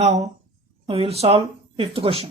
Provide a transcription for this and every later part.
Now we will solve fifth question.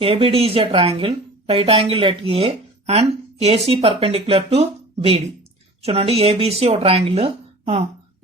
ABD is a triangle, right angle at A and AC perpendicular to BD. చూడండి ABC ఒక triangle,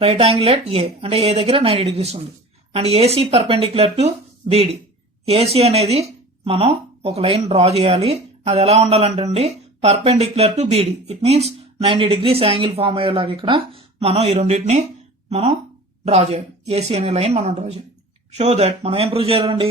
right angle at A అంటే A దగ్గర 90 degrees ఉంది, and AC perpendicular to BD. AC అనేది మనం ఒక line draw చేయాలి. అది ఎలా ఉండాలంటే అండి perpendicular to BD. It means 90 degrees angle form అయ్యేలాగా ఇక్కడ మనం ఈ రెండింటిని మనం డ్రా చేయాలి. ఏసీ అనే లైన్ మనం డ్రా చేయాలి. షో దట్ మనం ఏం ప్రూవ్ చేయాలండి,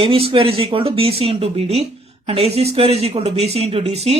AB square is equal to BC into BD and AC square is equal to BC into DC,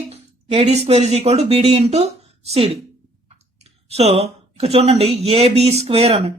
AD square is equal to BD into CD. So ఇక్కడ చూడండి AB square అని.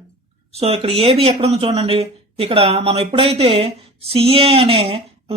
So ఇక్కడ AB ఎక్కడ ఉంది చూడండి, ఇక్కడ మనం ఎప్పుడైతే సిఏ అనే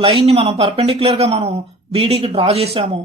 లైన్ ని మనం పర్పెండిక్యులర్ గా మనం బీడీకి డ్రా చేసామో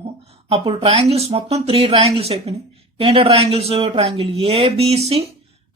అప్పుడు ట్రయాంగిల్స్ మొత్తం 3 ట్రయాంగిల్స్ అయిపోయినాయి. ఏంటో triangles, triangle A B C,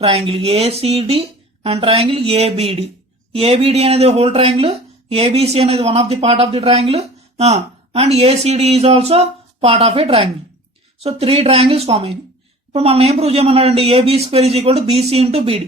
triangle A C D and triangle A B D. A B D అనేది హోల్ ట్రయాంగిల్, ఏబిసి అనేది one of the part of the triangle and A C D is also part of a triangle. So 3 triangles form అయింది. ఇప్పుడు మనం ఏం prove చేయమన్నాడండి, A B square is equal to BC into B D.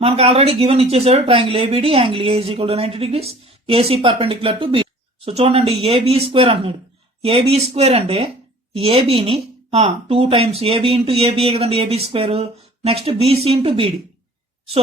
మనకు already given ఇచ్చేసాడు triangle A B D, angle A is equal to 90 degrees, A C perpendicular to B D. So చూడండి AB square అంటున్నాడు. A B square అంటే ఏబీని 2 times ఏబీ ఇంటూ ఏబీ కదండి A B square, next B C into B D. So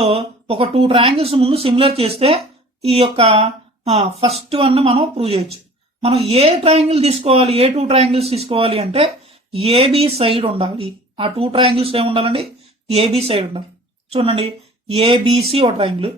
ఒక 2 triangles ముందు similar చేస్తే ఈ యొక్క ఫస్ట్ వన్ మనం ప్రూవ్ చేయొచ్చు. మనం ఏ ట్రయాంగిల్ తీసుకోవాలి, ఏ 2 ట్రయాంగిల్స్ తీసుకోవాలి అంటే ఏబీ సైడ్ ఉండాలి. ఆ 2 ట్రయాంగిల్స్ ఏముండాలండి, ఏబీ సైడ్ ఉండాలి. చూడండి ఏబిసి ఒక ట్రయాంగిల్,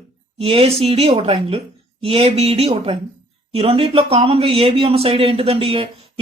ఏసిడి ఒక ట్రయాంగిల్, ఏబిడి ఒక ట్రయాంగిల్. ఈ రెండిట్లో కామన్ గా ఏబీ ఉన్న సైడ్ ఏంటిదండి,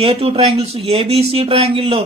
ఏ 2 ట్రయాంగిల్స్ ఏబిసి ట్రయాంగిల్లో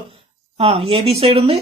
ఏబీ సైడ్ ఉంది,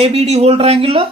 ఏబిడి హోల్ ట్రయాంగిల్లో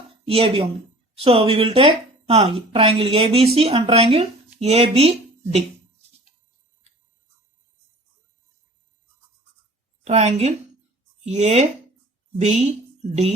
ఏబి ఉంది. So we will take triangle ABC and triangle ABD. Triangle ABD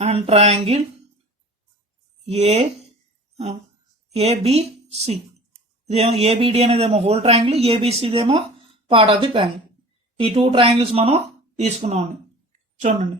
and triangle ABC. ఇదేమో ఏబిడి అనేదేమో హోల్ ట్రయాంగిల్, ఏబిసి ఇదేమో పార్ట్ ఆఫ్ ది ట్రయాంగిల్. ఈ 2 ట్రయాంగిల్స్ మనం తీసుకున్నామండి. చూడండి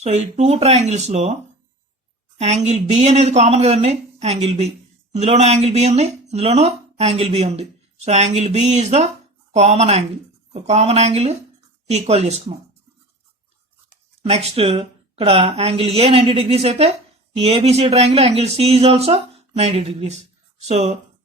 సో ఈ 2 ట్రయాంగిల్స్ లో యాంగిల్ బి అనేది కామన్ కదండి, యాంగిల్ బి. ఇందులోనూ యాంగిల్ బి ఉంది, ఇందులోనూ యాంగిల్ బి ఉంది. So angle B is the common angle. Common angle equal చేసుకున్నాం. నెక్స్ట్ ఇక్కడ యాంగిల్ ఏ 90 degrees అయితే ABC triangle angle C is also 90 degrees. So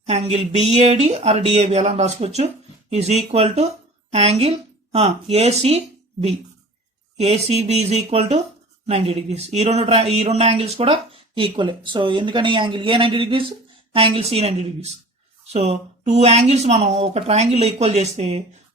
angle BAD or DAB ఎలా రాసుకోవచ్చు, is equal to angle ACB. ACB is equal to 90 degrees. ఈ రెండు angles కూడా ఈక్వలే. So ఎందుకని angle A 90 degrees, angle C 90 degrees. So 2 angles మనం ఒక triangle equal చేస్తే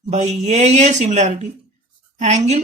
by A A similarity, angle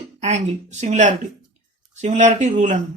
similarity rule అండి.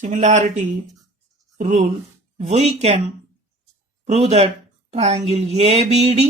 Similarity rule we can prove that triangle A B D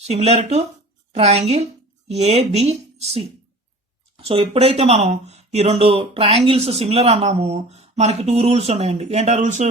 similar to triangle A B C. So ఎప్పుడైతే మనం ఈ 2 ట్రయాంగిల్స్ సిమిలర్ అన్నామో మనకి 2 rules ఉన్నాయండి. ఏంటా రూల్స్,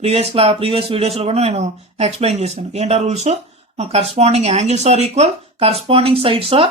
ప్రీవియస్ వీడియోస్ లో కూడా నేను ఎక్స్ప్లెయిన్ చేశాను. ఏంటా rules, corresponding angles are equal, corresponding sides are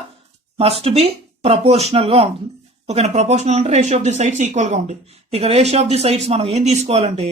must be proportional గా ఉంటుంది. ఓకేనా, ప్రపోర్షనల్ అంటే ratio of the sides equal గా ఉంటుంది. ఇక రేషియో ఆఫ్ ది సైడ్స్ మనం ఏం తీసుకోవాలంటే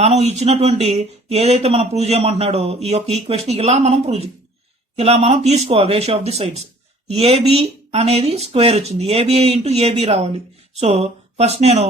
మనం ఇచ్చినటువంటి ఏదైతే మనం ప్రూవ్ చేయమంటున్నాడో ఈ యొక్క ఈక్వేషన్ ఇలా మనం తీసుకోవాలి. Ratio of the sides AB అనేది స్క్వేర్ వచ్చింది, ఏబి ఇంటూ ఏబి రావాలి. సో ఫస్ట్ నేను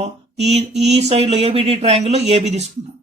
ఈ సైడ్ లో ఏబిడి ట్రయాంగిల్ లో ఏబి తీసుకున్నాను.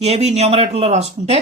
ఏబి న్యూమరేటర్ లో రాసుకుంటే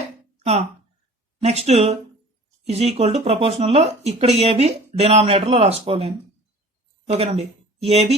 next is equal to proportional లో ఇక్కడ ఏబి డినామినేటర్ లో రాసుకోవాలి నేను. ఓకేనండి, ఏబి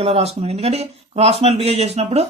ఇలా రాసుకున్నాను. ఎందుకంటే క్రాస్ మల్టిప్లై చేసినప్పుడు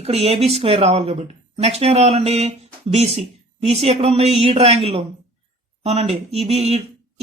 ఇక్కడ ఏబి స్క్వేర్ రావాలి కాబట్టి. నెక్స్ట్ ఏం రావాలండి, బీసీ ఎక్కడ ఉంది, ఈ ట్రయాంగిల్లో ఉంది. అవునండి,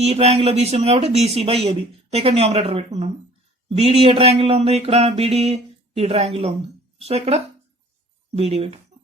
ఈ ట్రయాంగిల్ లో బీసీ ఉంది కాబట్టి బీసీ బై ఏబి ఇక్కడ న్యూమరేటర్ పెట్టుకున్నాము. బీడీ ఏ ట్రయాంగిల్లో ఉంది, ఇక్కడ బీడీ ఈ ట్రయాంగిల్లో ఉంది. సో ఇక్కడ బీడీ పెట్టుకున్నాం.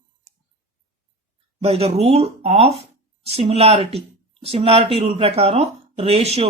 By the rule of similarity rule ప్రకారం ratio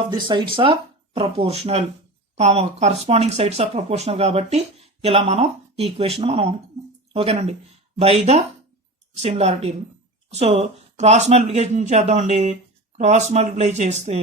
of the sides are proportional, corresponding sides are proportional కాబట్టి ఇలా మనం ఈక్వేషన్ మనం అనుకున్నాం. ఓకేనండి, by the similarity rule. So cross multiplication చేద్దామండి. క్రాస్ మల్టిప్లై చేస్తే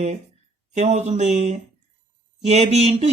ఏమవుతుంది, A B into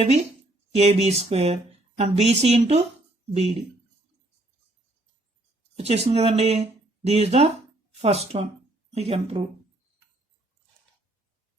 A B A B square and B C into B D వచ్చేసింది కదండి. This is the first one we can prove.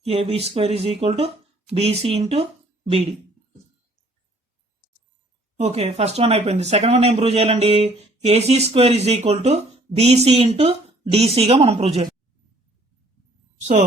A B square is equal to BC into B D. Okay, first one అయిపోయింది. Second one ఏం prove చేయాలండి? A C square is equal to BC into డీసీగా మనం prove చేయాలి. So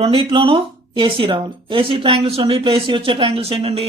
రెండిట్లోనూ A C రావాలి. A C triangles రెండిట్లో A C వచ్చే ట్రయాంగిల్స్ ఏంటండి?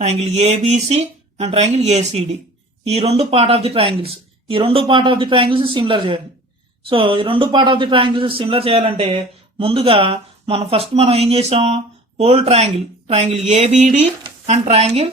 Triangle ABC and triangle A C D. ఈ రెండు పార్ట్ ఆఫ్ ది ట్రయాంగిల్స్. ఈ రెండు part of the triangles similar చేయాలి. సో ఈ రెండు part of the triangles similar చేయాలంటే ముందుగా మనం ఏం చేసాం? Whole triangle ABD and triangle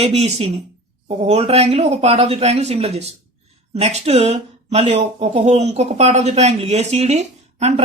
ఏబిసిని ఒక హోల్ ట్రయాంగిల్ ఒక part of the triangle similar చేసాం. నెక్స్ట్ మళ్ళీ ఇంకొక part of the triangle ACD and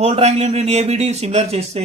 whole triangle A B D similar చేస్తే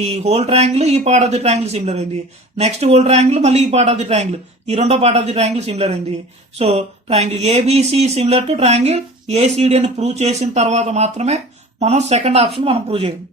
ఈ హోల్ ట్రయాంగిల్ ఈ part of the triangle similar అయింది. నెక్స్ట్ హోల్ ట్రయాంగిల్ మళ్ళీ ఈ పార్ట్ ఆఫ్ ది ట్రయాంగిల్ ఈ రెండో part of the triangle similar అయింది. So triangle A B C similar to triangle A C D అని ప్రూవ్ చేసిన తర్వాత మాత్రమే మనం సెకండ్ ఆప్షన్ మనం ప్రూవ్ చేయాలి.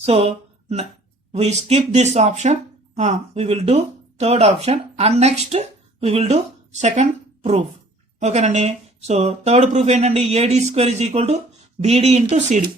So we skip this option, we will do third option and next we will do second proof. ఓకేనండి. So third proof ఏంటండి? A D square is equal to BD into C D.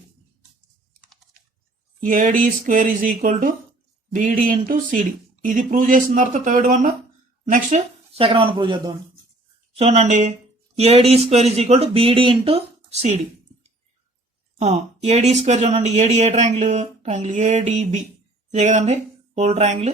A D square is equal to BD into C D. ఇది prove చేసిన తర్వాత third one, next second one prove చేద్దాం. చూడండి, A D square is equal to BD into C D. A D square చూడండి, A D a triangle A D B ఇదే కదండి whole triangle.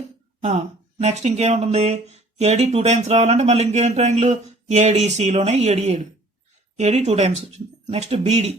Next ఇంకేముంటుంది? A D 2 times రావాలంటే మళ్ళీ ఇంకేం ట్రయాంగిల్? ఏడిసిలోనే ఏడి 2 టైమ్స్ వచ్చింది. నెక్స్ట్ బిడి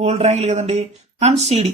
హోల్ ట్రయాంగిల్ కదండి. అండ్ సిడి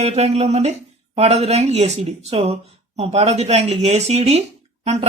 ఏ ట్రయాంగిల్ ఉందండి? Part of the triangle ACD. So part of the triangle ACD and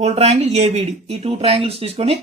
whole triangle ABD ఈ 2 ట్రయాంగిల్స్ తీసుకొని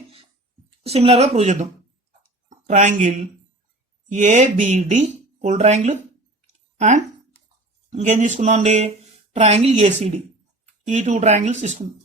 సిమిలర్గా ప్రూవ్ చేద్దాం. Triangle ABD whole triangle and ఇంకేం తీసుకుందాం అండి? ట్రయాంగిల్ ఏసీడి ఈ 2 ట్రయాంగిల్స్ తీసుకుందాం.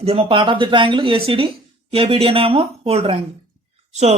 ఇదేమో part of the triangle A C D, A B D అనేమో హోల్ ట్రయాంగిల్. సో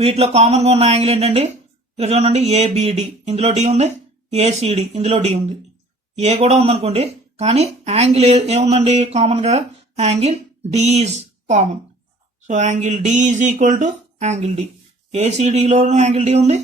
వీటిలో కామన్గా ఉన్న యాంగిల్ ఏంటండి? ఇక్కడ చూడండి, ఏబిడి ఇందులో డి ఉంది, ఏసీడి ఇందులో డి ఉంది, ఏ కూడా ఉందనుకోండి. కానీ యాంగిల్ ఏముందండి కామన్గా? Angle D is common. So angle D is equal to angle D. ఏసీడీలోనూ యాంగిల్ డి ఉంది,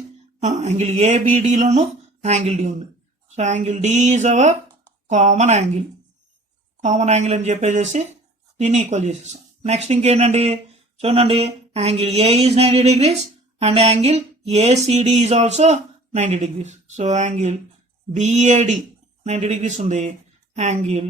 యాంగిల్ ఏబిడిలోనూ యాంగిల్ డి ఉంది. So angle D is our common angle అని చెప్పేసి దీన్ని ఈక్వల్ చేసేసాం. నెక్స్ట్ ఇంకేంటండి? చూడండి, angle A is 90 degrees and angle A C D is also 90 degrees. So angle B A D 90 degrees ఉంది, angle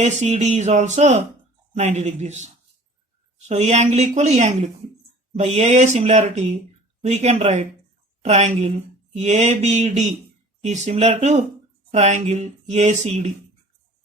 A C D is also 90 degrees. So ఈ angle equal by A A similarity we can write triangle ABD is similar to triangle ACD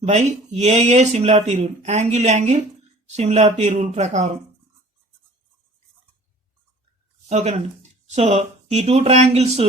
by AA similarity rule, angle similarity rule ప్రకారం. ఓకేనండి. So ఈ 2 triangles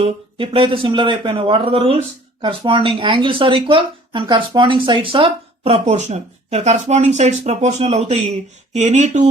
ఎప్పుడైతే similar అయిపోయినాయి, what are the rules? Corresponding angles are equal and corresponding sides are proportional. ఇక్కడ corresponding sides proportional అవుతాయి. Any 2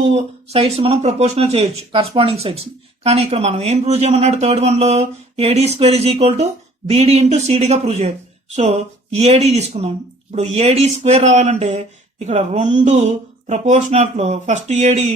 sides మనం proportional చేయొచ్చు corresponding sides. కానీ ఇక్కడ మనం ఏం ప్రూవ్ చేయమన్నాడు? థర్డ్ వన్ లో A D square is equal to BD into సిడిగా ప్రూవ్ చేయాలి. సో ఏడి తీసుకుందాం. ఇప్పుడు ఏడి స్క్వేర్ రావాలంటే ఇక్కడ 2 ప్రపోర్షనల్ ఫస్ట్ ఏడి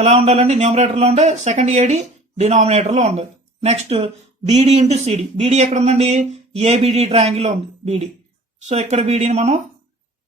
ఎలా ఉండాలండి? న్యూమరేటర్లో ఉంటే సెకండ్ ఏడి డినామినేటర్లో ఉండాలి. Next B D into CD. బీడి ఎక్కడ ఉందండి? ఏబిడి ట్రయాంగిల్లో ఉంది బీడి. సో ఇక్కడ బీడీని మనం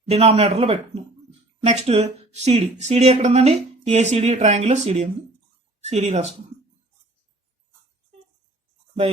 డినామినేటర్లో పెట్టుకున్నాం. నెక్స్ట్ సిడి ఎక్కడ ఉందండి? ఏసీడి ట్రయాంగిల్లో సిడి ఉంది, సిడి రాసుకున్నాం. By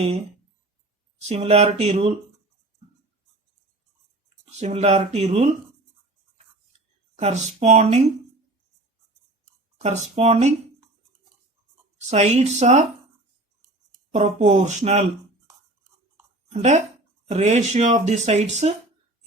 similarity rule corresponding sides are proportional. అంటే రేషియో ఆఫ్ ది సైడ్స్,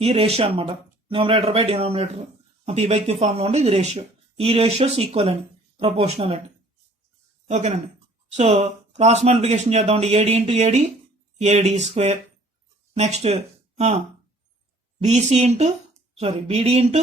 ఈ రేషియో అనమాట. Numerator by denominator P/Q formula ఉంటే ఇది రేషియో. ఈ రేషియోస్ ఈక్వల్ అని, ప్రపోర్షనల్ అంటే. ఓకేనండి. సో క్రాస్ మల్టిప్లికేషన్ చేద్దామండి. A D into A D square. Next B D into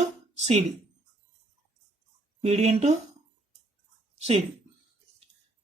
CD.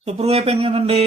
So prove అయిపోయింది కదండి.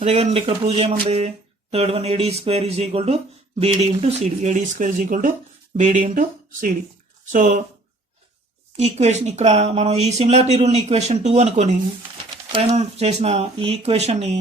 అదే కదండి ఇక్కడ ప్రూవ్ చేయమంది. Third one A D square is equal to BD into CD. AD square is equal to BD into CD. So equation ఇక్కడ మనం ఈ similarity రూల్ని equation 2 అనుకొని పైన చేసిన ఈ ఈక్వేషన్ని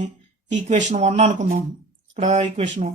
ఈక్వేషన్ 1 అనుకుందాం. ఇక్కడ equation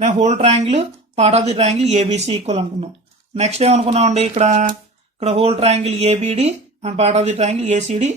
1 whole triangle part of the triangle A B C equal అనుకున్నాం. నెక్స్ట్ ఏమనుకున్నాం అండి, ఇక్కడ whole triangle ABD and part of the triangle A C D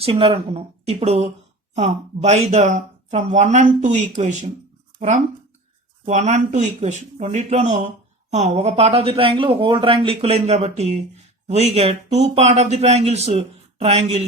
similar అనుకున్నాం. ఇప్పుడు by the from 1 and 2 equation, రెండిట్లోనూ ఒక పార్ట్ ఆఫ్ ది ట్రయాంగిల్ ఒక హోల్ ట్రయాంగిల్ ఈక్వల్ అయింది కాబట్టి we get 2 part of the triangles, triangle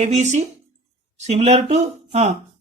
ABC similar to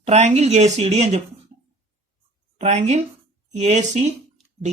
triangle ACD అని చెప్పుకుంటాం. Triangle ACD.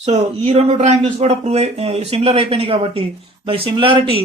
So ఈ రెండు ట్రయాంగిల్స్ కూడా సిమిలర్ అయిపోయినాయి కాబట్టి by similarity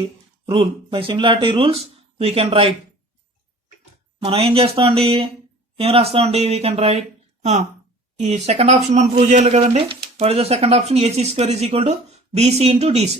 rules we can write. మనం ఏం చేస్తామండి, ఏం రాస్తామండి, వీ కెన్ రైట్ ఈ సెకండ్ ఆప్షన్ మనం ప్రూవ్ చేయాలి కదండి. What is the second option, AC square is equal to BC into DC.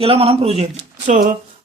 ఇలా మనం ప్రూవ్ చేయాలి. సో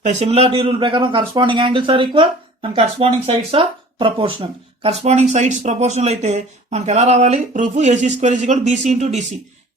బై సిమిలారిటీ రూల్ ప్రకారం corresponding angles are equal and corresponding sides are proportional. Corresponding sides proportional అయితే మనకి ఎలా రావాలి ప్రూఫ్, AC square is equal to BC into DC.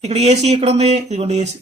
ఇక్కడ ఏసీ ఇక్కడ ఉంది, ఇదిగోండి ఏసీ.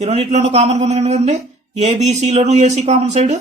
ఈ రెండింటిలోనూ కామన్ ఉంది కదండి, ఏబిసిలోను ఏసీ కామన్ సైడ్,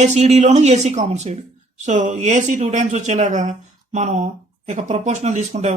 ఏసీడీలోను A C common side. So A C 2 times వచ్చేలాగా మనం ఇక ప్రపోర్షనల్ తీసుకుంటే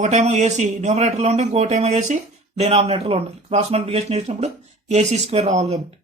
ఒకటేమో ఏసీ న్యూమరేటర్లో ఉంటే ఇంకోటేమో ఏసీ డినామినేటర్లో ఉండాలి. క్రాస్ మల్టిప్లికేషన్ చేసినప్పుడు AC square రావాలి కాబట్టి.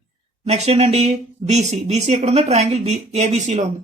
నెక్స్ట్ ఏంటండి బీసీ ఎక్కడ ఉంది, ట్రయాంగిల్ ఏబిసిలో ఉంది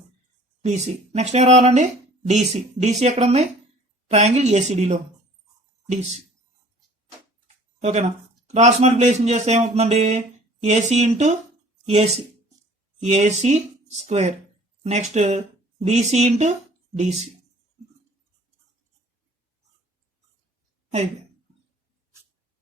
బీసీ. నెక్స్ట్ ఏం రావాలండి, డీసీ ఎక్కడ ఉంది, ట్రయాంగిల్ ఏసీడీలో డీసీ. ఓకేనా. క్రాస్ మల్టిప్లికేషన్ చేస్తే ఏమవుతుందండి, AC into AC square, next B C into DC అయిపోయింది.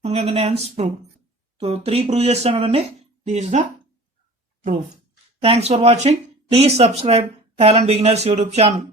మనకి ఆన్సర్ ప్రూఫ్. సో 3 ప్రూవ్ చేస్తాం కదండి, this is the proof. Thanks for watching. Please subscribe talent beginners YouTube channel.